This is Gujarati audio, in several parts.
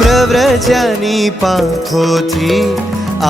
પ્રવ્રજ્યાની પાંખોથી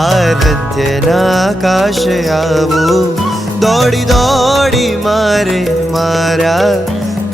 આરાધ્યના આકાશે આવું, દોડી દોડી મારે મારા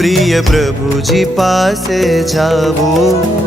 પ્રિય પ્રભુજી પાસે જાવું.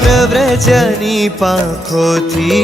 પ્રવ્રજ્યાની પાંખોથી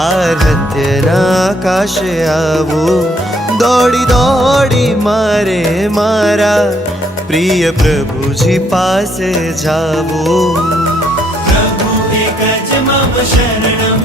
આરાધ્યના આકાશે આવું, દોડી દોડી મારે મારા પ્રિય પ્રભુજી પાસે જાવું. પ્રભુ એક જ મમ શરણમ,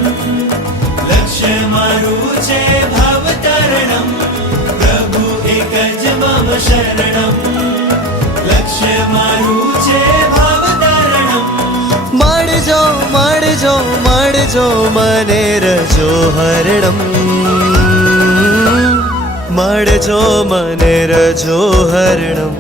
લક્ષ્ય મારું છે ભવતરણમ. પ્રભુ એક જ મમ શરણમ, લક્ષ્ય મારું છે ભવતરણમ. મળજો મળજો મળજો મને રજો હરણમ, મળજો મને રજો હરણમ,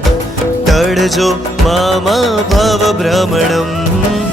ટળજો મામા ભવ ભ્રમણમ.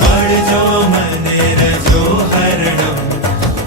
મળજો મને રજો હરણમ,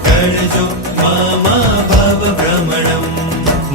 ટળજો મામા ભવ ભ્રમણમ.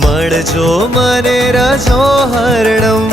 મળજો મને રજો હરણમ,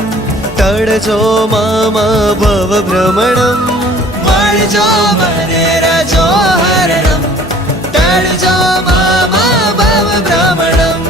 ટળજો મામા ભવ ભ્રમણમ. મળજો મને રજો હરણમ, ટળજો મામા ભવ ભ્રમણમ.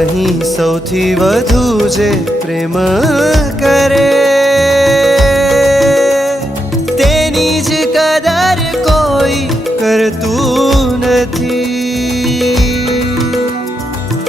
અહીં સૌથી વધુ જે પ્રેમ કરે તેની જ કદર કોઈ કરતું નથી.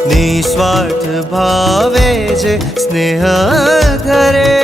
નિસ્વાર્થ ભાવે જે સ્નેહ ધરે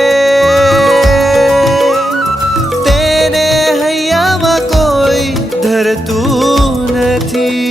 તેને હૈયામાં કોઈ ધરતું નથી.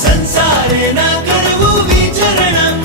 સંસારે ના કરવું વિચરણમ,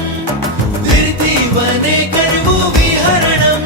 વિરતી વને કરવું વિહરણમ.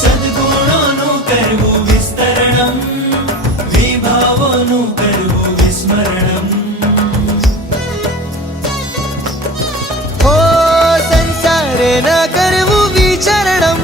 સદ્ગુણોનું કરવું વિસ્તરણમ, વિભાવોનું કરવું વિસ્મરણમ. ઓ સંસારે ન કરવું વિચરણમ,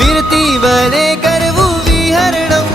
વિરતી વને કરવું વિહરણમ.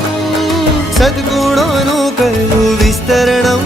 સદ્ગુણોનું કરવું વિસ્તરણમ,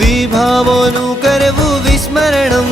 વિભાવોનું કરવું વિસ્મરણમ.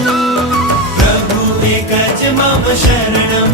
પ્રભુ એક જ મમ શરણમ,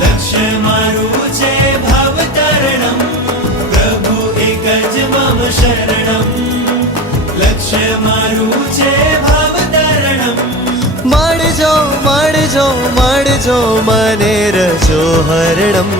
લક્ષ્ય મારું છે ભવતરણમ. પ્રભુ એક જ મમ શરણમ, લક્ષ્ય મારું છે ભવતરણમ. મળજો મળજો મળજો મને રજો હરણમ,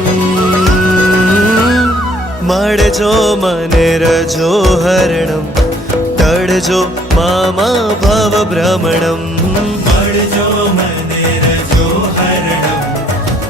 મળજો મને રજો હરણમ, ટળજો મામા ભવ ભ્રમણમ. મળજો મને રજો હરણમ,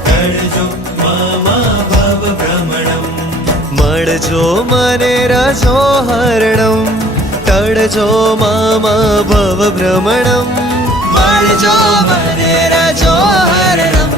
ટળજો મામા ભવ ભ્રમણમ. મળજો મને રજો હરણમ, ટળજો મામા ભવ ભ્રમણમ. મળજો મને રજો હરણમ,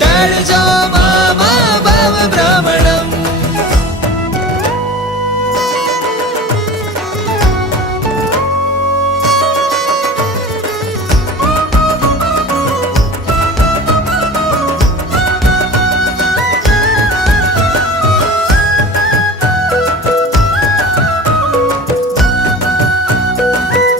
ટળજો મામા ભવ ભ્રમણમ.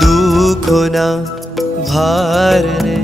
દુઃખોના ભારને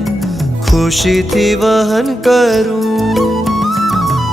ખુશીથી વહન કરું,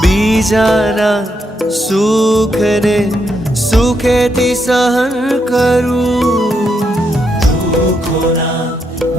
બીજાના સુખને સુખેથી સહન કરું. દુઃખોના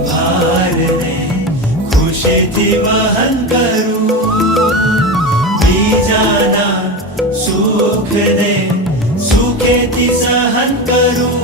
ભારને ખુશીથી વહન કરું, બીજાના સુખને સુખેથી સહન કરું.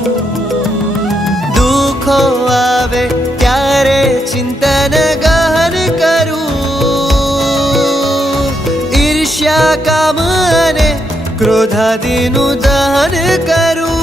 દુઃખો આવે ત્યારે ચિંતન ગહન કરું, ઈર્ષ્યા કામ અને ક્રોધાદિનું દહન કરું.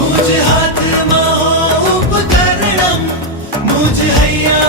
મુझ हाथ में हो उपकरणम, मुझ हैया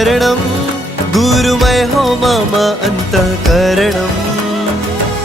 शरणं गुरुमय हो मम अंतःकरणं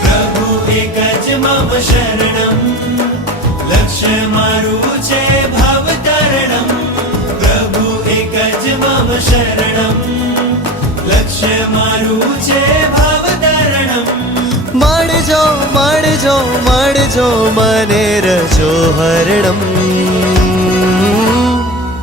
પ્રભુ એક જ મમ શરણમ લક્ષ્ય મારું છે ભવતરણમ પ્રભુ એક જ મમ શરણમ લક્ષ્ય મારું છે ભવતરણમ મળજો મળજો મળજો મને રજો હરણમ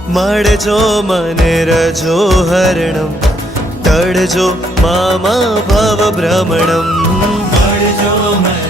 મળજો મને રજો હરણમ તડજો મામા ભવ ભ્રમણમ મળજો મને